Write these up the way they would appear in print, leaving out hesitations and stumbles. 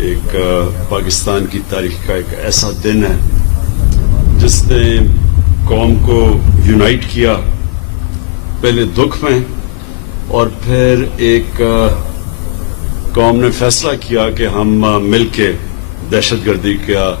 ایک پاکستان کی تاریخ کا ایک ایسا دن ہے جس نے قوم کو یونائٹ کیا، پہلے دکھ میں اور پھر ایک قوم نے فیصلہ کیا کہ ہم مل کے دہشت گردی کا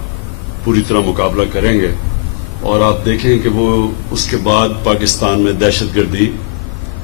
پوری طرح مقابلہ کریں گے، اور آپ دیکھیں کہ وہ اس کے بعد پاکستان میں دہشت گردی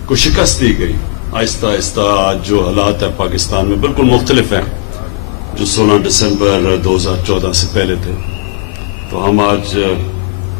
کو شکست دی گئی۔ آہستہ آہستہ آج جو حالات ہیں پاکستان میں بالکل مختلف ہیں جو 16 دسمبر 2014 سے پہلے تھے۔ تو ہم آج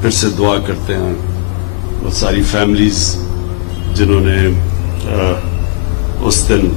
پھر سے دعا کرتے ہیں وہ ساری فیملیز جنہوں نے اس دن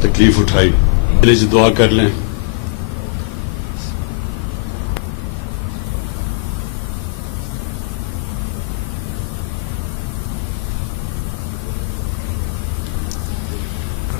تکلیف اٹھائی، پلیز دعا کر لیں۔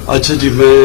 اچھا جی، میں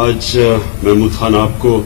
آج محمود خان آپ کو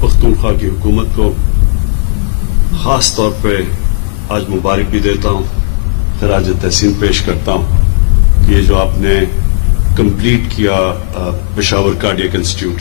پختونخوا کی حکومت کو خاص طور پہ آج مبارک بھی دیتا ہوں، خراج تحسین پیش کرتا ہوں کہ یہ جو آپ نے کمپلیٹ کیا Peshawar cardiac institute,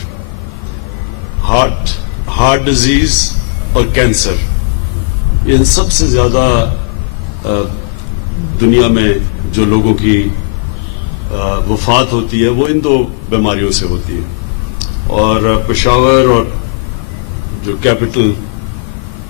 heart disease اور کینسر، ان سب سے زیادہ دنیا میں جو لوگوں کی وفات ہوتی ہے وہ ان دو بیماریوں سے ہوتی ہے، اور پشاور اور جو کیپٹل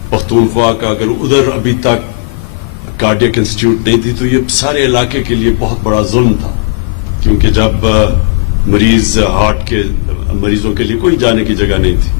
پختونخوا کا اگر ادھر ابھی تک کارڈیک انسٹیٹیوٹ نہیں تھی تو یہ سارے علاقے کے لیے بہت بڑا ظلم تھا، کیونکہ جب ہارٹ کے مریضوں کے لیے کوئی جانے کی جگہ نہیں تھی،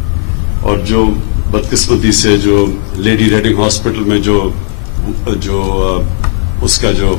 اور جو بدقسمتی سے جو لیڈی ریڈنگ ہاسپٹل میں جو اس کا جو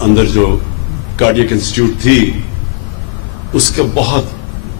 اندر جو کارڈیک انسٹیٹیوٹ تھی، اس کا بہت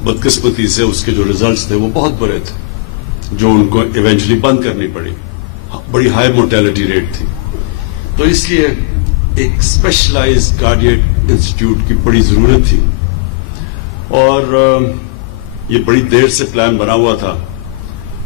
بدقسمتی سے اس کے جو ریزلٹس تھے وہ بہت برے تھے، جو ان کو ایونچولی بند کرنی پڑی، بڑی ہائی مورٹیلٹی ریٹ تھی۔ تو اس لیے ایک اسپیشلائز کارڈیک انسٹیٹیوٹ کی بڑی ضرورت تھی، اور یہ بڑی دیر سے پلان بنا ہوا تھا،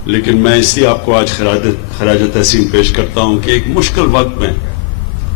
لیکن میں اس لیے آپ کو آج خراج تحسین پیش کرتا ہوں کہ ایک مشکل وقت میں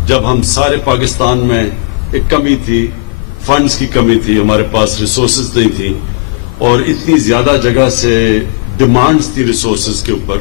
جب ہم سارے پاکستان میں ایک کمی تھی، فنڈز کی کمی تھی، ہمارے پاس ریسورسز نہیں تھی، اور اتنی زیادہ جگہ سے ڈیمانڈز تھی ریسورسز کے اوپر،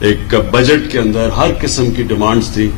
ایک بجٹ کے اندر ہر قسم کی ڈیمانڈز تھی،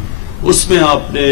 اس میں آپ نے،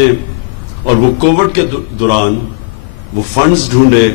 اور وہ کووڈ کے دوران وہ فنڈز ڈھونڈے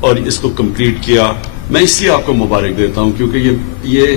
اور اس کو کمپلیٹ کیا۔ میں اس لیے آپ کو مبارک دیتا ہوں کیونکہ یہ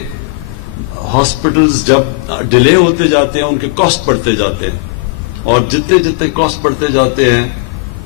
ہاسپٹلز جب ڈیلے ہوتے جاتے ہیں ان کے کاسٹ بڑھتے جاتے ہیں، اور جتنے کاسٹ بڑھتے جاتے ہیں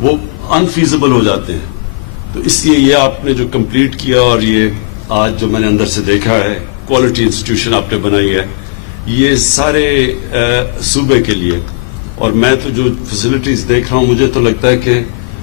وہ انفیزیبل ہو جاتے ہیں۔ تو اس لیے یہ آپ نے جو کمپلیٹ کیا، اور یہ آج جو میں نے اندر سے دیکھا ہے کوالٹی انسٹیٹیوشن آپ نے بنائی ہے، یہ سارے صوبے کے لیے، اور میں تو جو فیسلٹیز دیکھ رہا ہوں مجھے تو لگتا ہے کہ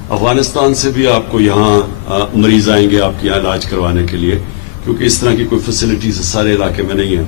افغانستان سے بھی آپ کو یہاں مریض آئیں گے آپ کے یہاں علاج کروانے کے لیے، کیونکہ اس طرح کی کوئی فیسلٹیز سارے علاقے میں نہیں ہے۔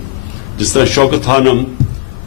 جس طرح شوکت خانم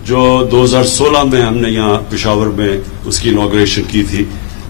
جو 2016 میں ہم نے یہاں پشاور میں اس کی انوگریشن کی تھی،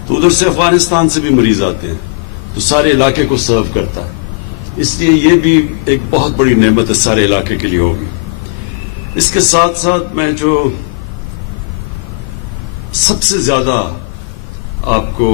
تو ادھر سے افغانستان سے بھی مریض آتے ہیں، تو سارے علاقے کو سرو کرتا ہے، اس لیے یہ بھی ایک بہت بڑی نعمت ہے سارے علاقے کے لیے ہوگی۔ اس کے ساتھ ساتھ میں جو سب سے زیادہ آپ کو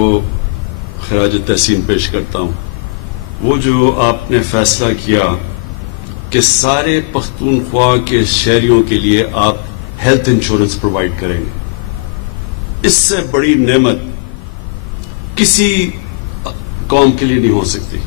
خراج تحسین پیش کرتا ہوں وہ جو آپ نے فیصلہ کیا کہ سارے پختونخوا کے شہریوں کے لیے آپ ہیلتھ انشورنس پرووائڈ کریں گے۔ اس سے بڑی نعمت کسی قوم کے لیے نہیں ہو سکتی،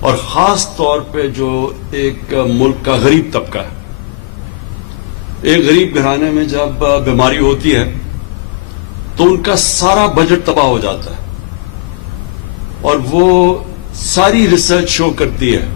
اور خاص طور پہ جو ایک ملک کا غریب طبقہ ہے۔ ایک غریب گھرانے میں جب بیماری ہوتی ہے تو ان کا سارا بجٹ تباہ ہو جاتا ہے، اور وہ ساری ریسرچ شو کرتی ہے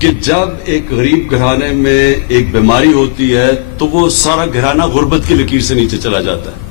کہ جب ایک غریب گھرانے میں ایک بیماری ہوتی ہے تو وہ سارا گھرانہ غربت کی لکیر سے نیچے چلا جاتا ہے،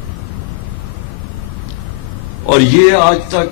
اور یہ آج تک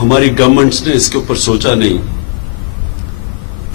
ہماری گورنمنٹس نے اس کے اوپر سوچا نہیں۔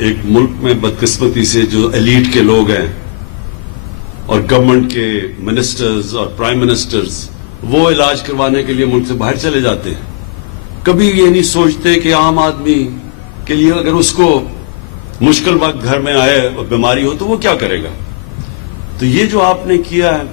ایک ملک میں بدقسمتی سے جو ایلیٹ کے لوگ ہیں اور گورنمنٹ کے منسٹرز اور پرائم منسٹرز، وہ علاج کروانے کے لیے ملک سے باہر چلے جاتے ہیں، کبھی یہ نہیں سوچتے کہ عام آدمی کے لیے اگر اس کو مشکل وقت گھر میں آئے اور بیماری ہو تو وہ کیا کرے گا۔ تو یہ جو آپ نے کیا ہے،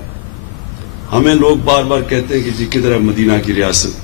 ہمیں لوگ بار بار کہتے ہیں کہ جی کدھر ہے مدینہ کی ریاست،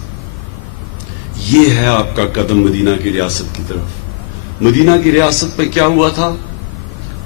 یہ ہے آپ کا قدم مدینہ کی ریاست کی طرف. مدینہ کی ریاست پہ کیا ہوا تھا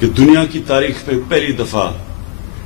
کہ دنیا کی تاریخ میں پہلی دفعہ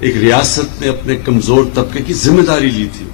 ایک ریاست نے اپنے کمزور طبقے کی ذمہ داری لی تھی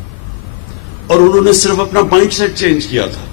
اور انہوں نے صرف اپنا مائنڈ سیٹ چینج کیا تھا,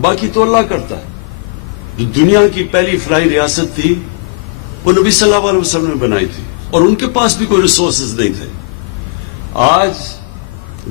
باقی تو اللہ کرتا ہے. جو دنیا کی پہلی فلاحی ریاست تھی وہ نبی صلی اللہ علیہ وسلم نے بنائی تھی اور ان کے پاس بھی کوئی ریسورسز نہیں تھے. آج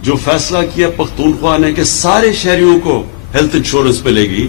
جو فیصلہ کیا پختونخوا نے کہ سارے شہریوں کو ہیلتھ انشورنس ملے گی,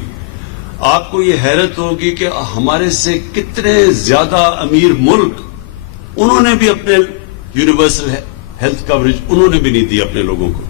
آپ کو یہ حیرت ہوگی کہ ہمارے سے کتنے زیادہ امیر ملک انہوں نے بھی اپنے یونیورسل ہیلتھ کوریج انہوں نے بھی نہیں دی اپنے لوگوں کو.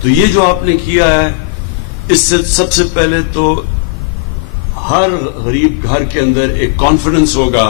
تو یہ جو آپ نے کیا ہے اس سے سب سے پہلے تو ہر غریب گھر کے اندر ایک کانفیڈنس ہوگا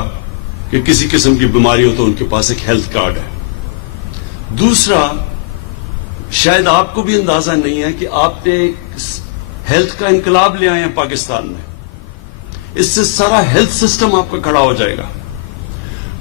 کہ کسی قسم کی بیماری ہو تو ان کے پاس ایک ہیلتھ کارڈ ہے. دوسرا, شاید آپ کو بھی اندازہ نہیں ہے کہ آپ نے ہیلتھ کا انقلاب لے آئے ہیں پاکستان میں. اس سے سارا ہیلتھ سسٹم آپ کا کھڑا ہو جائے گا.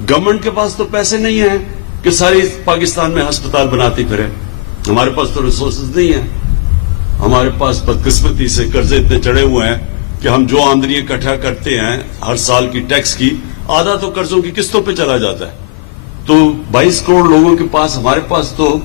گورنمنٹ کے پاس تو پیسے نہیں ہیں کہ ساری پاکستان میں ہسپتال بناتی پھرے. ہمارے پاس تو ریسورسز نہیں ہیں. ہمارے پاس بدقسمتی سے قرضے اتنے چڑھے ہوئے ہیں کہ ہم جو آمدنی اکٹھا کرتے ہیں ہر سال کی ٹیکس کی, آدھا تو قرضوں کی قسطوں پہ چلا جاتا ہے. تو 22 کروڑ لوگوں کے پاس, ہمارے پاس تو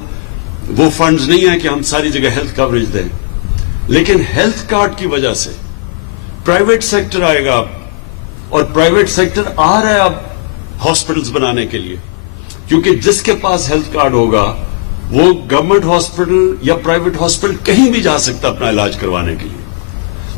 وہ فنڈز نہیں ہیں کہ ہم ساری جگہ ہیلتھ کوریج دیں. لیکن ہیلتھ کارڈ کی وجہ سے پرائیویٹ سیکٹر آئے گا اب, اور پرائیویٹ سیکٹر آ رہا ہے اب ہاسپٹلز بنانے کے لیے, کیونکہ جس کے پاس ہیلتھ کارڈ ہوگا وہ گورنمنٹ ہاسپٹل یا پرائیویٹ ہاسپٹل کہیں بھی جا سکتا اپنا علاج کروانے کے لیے.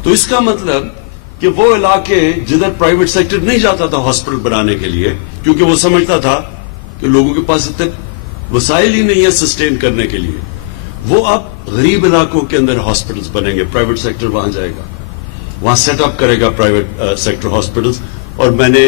تو اس کا مطلب کہ وہ علاقے جدھر پرائیویٹ سیکٹر نہیں جاتا تھا ہاسپٹل بنانے کے لیے, کیونکہ وہ سمجھتا تھا کہ لوگوں کے پاس اتنے وسائل ہی نہیں ہے سسٹین کرنے کے لیے, وہ اب غریب علاقوں کے اندر ہاسپٹلز بنیں گے. پرائیویٹ سیکٹر وہاں جائے گا, وہاں سیٹ اپ کرے گا پرائیویٹ سیکٹر ہاسپٹلز. اور میں نے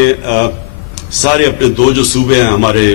سارے اپنے 2 جو صوبے ہیں ہمارے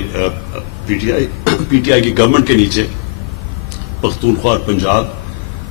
پی ٹی آئی کی گورنمنٹ کے نیچے, پختونخوا اور پنجاب,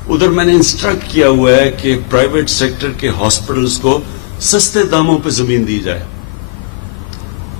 ادھر میں نے انسٹرکٹ کیا ہوا ہے کہ پرائیویٹ سیکٹر کے ہاسپٹلز کو سستے داموں پہ زمین دی جائے.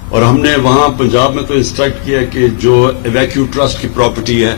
اور ہم نے وہاں پنجاب میں تو انسٹرکٹ کیا کہ جو ایویکیو ٹرسٹ کی پراپرٹی ہے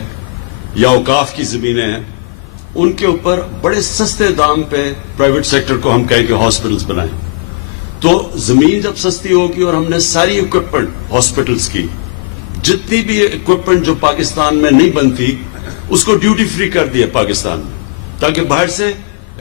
یا اوقاف کی زمینیں ہیں ان کے اوپر بڑے سستے دام پہ پرائیویٹ سیکٹر کو ہم کہیں کہ ہاسپٹلز بنائیں. تو زمین جب سستی ہوگی اور ہم نے ساری اکوپمنٹ ہاسپٹلز کی, جتنی بھی اکوپمنٹ جو پاکستان میں نہیں بنتی اس کو ڈیوٹی فری کر دیا پاکستان میں, تاکہ باہر سے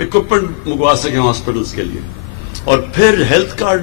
اکوپمنٹ منگوا سکیں ہاسپٹلز کے لیے. اور پھر ہیلتھ کارڈ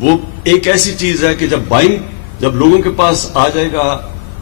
وہ ایک ایسی چیز ہے کہ جب لوگوں کے پاس آ جائے گا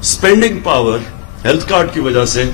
اسپینڈنگ پاور ہیلتھ کارڈ کی وجہ سے,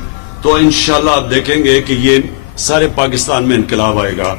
تو انشاءاللہ آپ دیکھیں گے کہ یہ سارے پاکستان میں انقلاب آئے گا,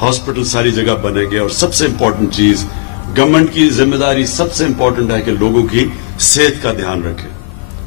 ہاسپٹل ساری جگہ بنیں گے. اور سب سے امپورٹنٹ چیز, گورنمنٹ کی ذمہ داری سب سے امپورٹنٹ ہے کہ لوگوں کی صحت کا دھیان رکھے.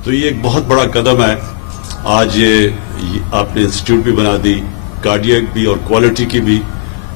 تو یہ ایک بہت بڑا قدم ہے. آج یہ آپ نے انسٹیٹیوٹ بھی بنا دی, کارڈیک بھی اور کوالٹی کی بھی.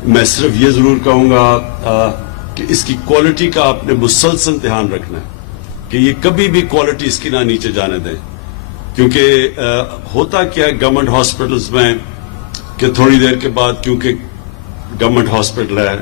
میں صرف یہ ضرور کہوں گا کہ اس کی کوالٹی کا آپ نے مسلسل دھیان رکھنا ہے کہ یہ کبھی بھی کوالٹی اس کی نہ نیچے جانے دیں. کیونکہ ہوتا کیا گورنمنٹ ہاسپٹلز میں کہ تھوڑی دیر کے بعد, کیونکہ گورنمنٹ ہاسپٹل ہے,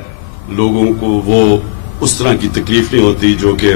لوگوں کو وہ اس طرح کی تکلیف نہیں ہوتی جو کہ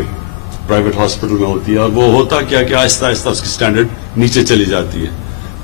پرائیویٹ ہاسپٹل میں ہوتی ہے, اور وہ ہوتا کیا کہ آہستہ آہستہ اس کی سٹینڈرڈ نیچے چلی جاتی ہے.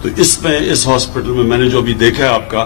تو اس ہاسپٹل میں نے جو ابھی دیکھا ہے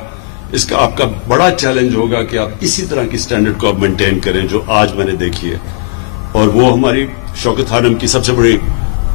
اس کا آپ کا بڑا چیلنج ہوگا کہ آپ اسی طرح کی سٹینڈرڈ کو آپ مینٹین کریں جو آج میں نے دیکھی ہے. اور وہ ہماری شوکت خانم کی سب سے بڑی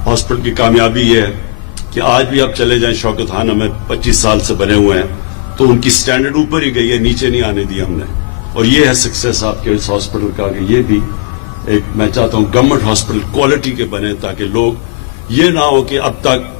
ہاسپٹل کی کامیابی یہ ہے کہ آج بھی آپ چلے جائیں شوکت خانم میں 25 سال سے بنے ہوئے ہیں, تو ان کی سٹینڈرڈ اوپر ہی گئی ہے, نیچے نہیں آنے دی ہم نے. اور یہ ہے سکسیس آپ کے اس ہاسپٹل کا کہ یہ بھی ایک میں چاہتا ہوں گورنمنٹ ہاسپٹل کوالٹی کے بنے, تاکہ لوگ یہ نہ ہو کہ اب تک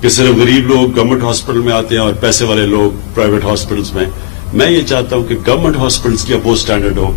کہ صرف غریب لوگ گورنمنٹ ہاسپٹل میں آتے ہیں اور پیسے والے لوگ پرائیویٹ ہاسپٹلز میں. میں یہ چاہتا ہوں کہ گورنمنٹ ہاسپٹلز کی اب وہ سٹینڈرڈ ہو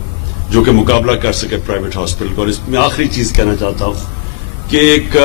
جو کہ مقابلہ کر سکے پرائیویٹ ہاسپٹل کو. اور اس میں آخری چیز کہنا چاہتا ہوں کہ ایک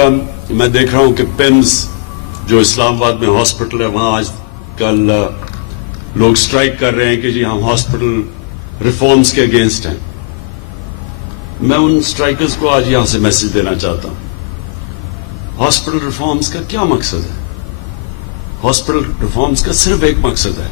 میں دیکھ رہا ہوں کہ پیمز جو اسلام آباد میں ہاسپٹل ہے, وہاں آج کل لوگ سٹرائک کر رہے ہیں کہ جی ہم ہاسپٹل ریفارمز کے اگینسٹ ہیں. میں ان سٹرائکرز کو آج یہاں سے میسج دینا چاہتا ہوں, ہاسپٹل ریفارمز کا کیا مقصد ہے؟ ہاسپٹل ریفارمز کا صرف ایک مقصد ہے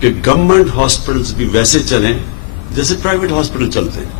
کہ گورنمنٹ ہاسپٹلز بھی ویسے چلیں جیسے پرائیویٹ ہاسپٹل چلتے ہیں.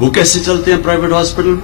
وہ کیسے چلتے ہیں پرائیویٹ ہاسپٹل؟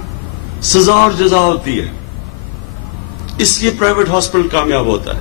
سزا اور جزا ہوتی ہے, اس لیے پرائیویٹ ہاسپٹل کامیاب ہوتا ہے.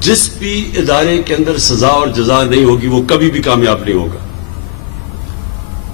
جس بھی ادارے کے اندر سزا اور جزا نہیں ہوگی وہ کبھی بھی کامیاب نہیں ہوگا.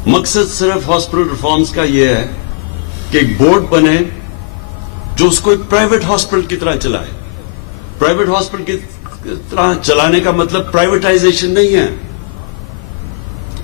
مقصد صرف ہاسپٹل ریفارمز کا یہ ہے کہ ایک بورڈ بنے جو اس کو ایک پرائیویٹ ہاسپٹل کی طرح چلائے. پرائیویٹ ہاسپٹل کی طرح چلانے کا مطلب پرائیویٹائزیشن نہیں ہے.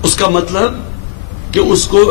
اس کا مطلب کہ اس کو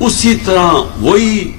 اسی طرح وہی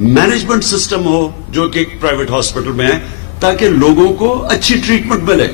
مینجمنٹ سسٹم ہو جو کہ ایک پرائیویٹ ہاسپٹل میں ہے تاکہ لوگوں کو اچھی ٹریٹمنٹ ملے.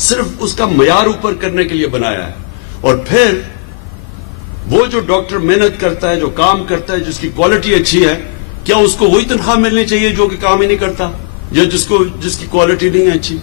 صرف اس کا معیار اوپر کرنے کے لیے بنایا ہے. اور پھر وہ جو ڈاکٹر محنت کرتا ہے, جو کام کرتا ہے, جس کی کوالٹی اچھی ہے, کیا اس کو وہی تنخواہ ملنی چاہیے جو کہ کام ہی نہیں کرتا یا جس کی کوالٹی نہیں ہے اچھی؟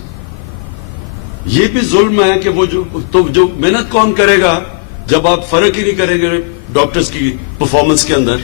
یہ بھی ظلم ہے کہ وہ جو محنت کون کرے گا جب آپ فرق ہی نہیں کریں گے ڈاکٹرز کی پرفارمنس کے اندر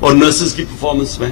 اور نرسز کی پرفارمنس میں.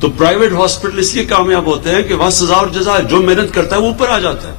تو پرائیویٹ ہاسپٹل اس لیے کامیاب ہوتے ہیں کہ وہاں سزا اور جزا ہے. جو محنت کرتا ہے وہ اوپر آ جاتا ہے,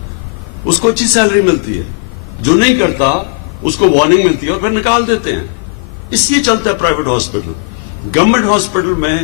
اس کو اچھی سیلری ملتی ہے. جو نہیں کرتا اس کو وارننگ ملتی ہے اور پھر نکال دیتے ہیں. اس لیے چلتا ہے پرائیویٹ ہاسپٹل. گورنمنٹ ہاسپٹل میں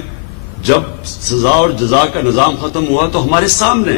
جب سزا اور جزا کا نظام ختم ہوا تو ہمارے سامنے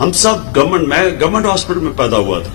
ہم سب میں گورنمنٹ ہاسپٹل میں پیدا ہوا تھا.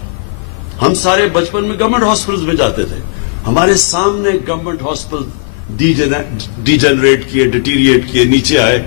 ہم سارے بچپن میں گورنمنٹ ہاسپٹل میں جاتے تھے. ہمارے سامنے گورنمنٹ ہاسپٹل ڈیجنریٹ کیے, ڈیٹیریٹ کیے, نیچے آئے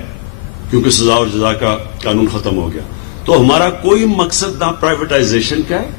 کیونکہ سزا اور جزا کا قانون ختم ہو گیا. تو ہمارا کوئی مقصد نہ پرائیویٹائزیشن کا ہے.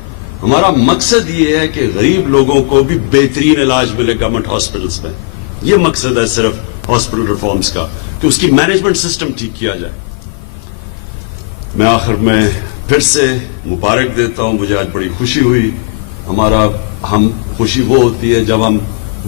ہمارا مقصد یہ ہے کہ غریب لوگوں کو بھی بہترین علاج ملے گورنمنٹ ہاسپٹلس میں. یہ مقصد ہے صرف ہاسپٹل ریفارمز کا کہ اس کی مینجمنٹ سسٹم ٹھیک کیا جائے. میں آخر میں پھر سے مبارک دیتا ہوں. مجھے آج بڑی خوشی ہوئی. ہم خوشی وہ ہوتی ہے جب ہم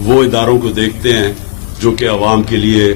وہ اداروں کو دیکھتے ہیں جو کہ عوام کے لیے,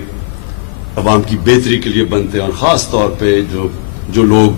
عوام کی بہتری کے لیے بنتے ہیں, اور خاص طور پہ جو لوگ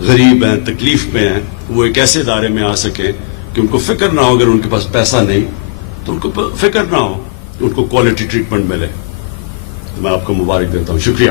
غریب ہیں, تکلیف میں ہیں, وہ ایک ایسے ادارے میں آ سکیں کہ ان کو فکر نہ ہو. اگر ان کے پاس پیسہ نہیں تو ان کو فکر نہ ہو, ان کو کوالٹی ٹریٹمنٹ ملے. تو میں آپ کو مبارک دیتا ہوں. شکریہ.